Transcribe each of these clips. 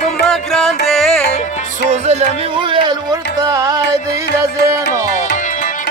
په ما ګران دی څو ځله مې وویل ورته دی لزینو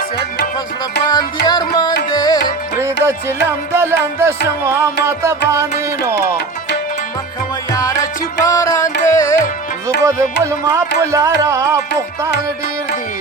سید مې په زړه باندې ارمان دی پرېږده چې لمده لمده شم ماته باندې نو مه کوه یاره چې باران دی زه به د ګل ما په لاره پښتان ډېر دي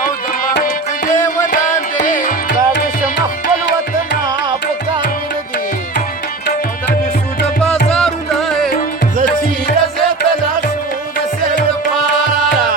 او د ماڼو کلی ودان دی راغې شم خپل وطنه په کار مې نه دي او دا مې شو د بازارونه زه چیرې ځې ته لاړ شو د سیل دپاره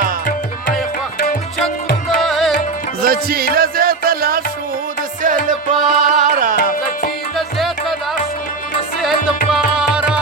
زما یې خوښ دي اوچت غرونه زه چیرې ځې ته لاړ شو د سیل دپاره زه چې د ځای ته لاړ شو د سیل دپاره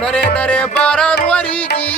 نری نری باران وریږي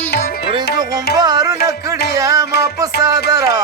ورېځو غومبارونه کړي ما په څادره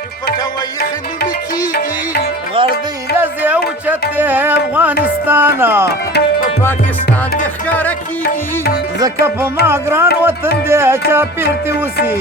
چې پټوه یخې نیمې کېږي غردی لزې اوچت دی افغانستانه په پاکستان کې ښکاره کېږي ځکه په ما ګران وطن دی چا پیرتې اوسي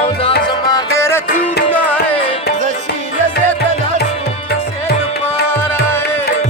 او دا زما غیرتي وروڼه زه چې لزې ته لاړ شو د سیل دپاره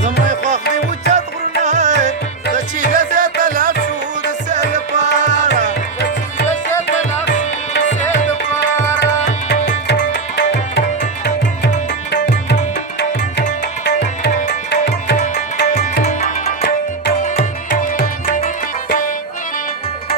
زما یې خوښ دي اوچت غرونه زه چې لزې ته لاړ شو د سیل لپاره زه چې د ځای ته لاړ شو د سیل دپاره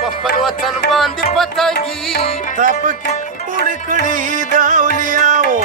په خپل وطن باندې پتنګي تا پکې پوړې کړي د اولیاو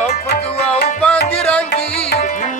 او په دعاو باندې رنګي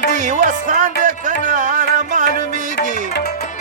دی وس خان دی که نه را معلومیږي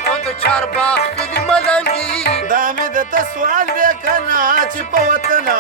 او د چارباغ کلي ملنګي دا مې درته سوال دی که نه چې په وطنه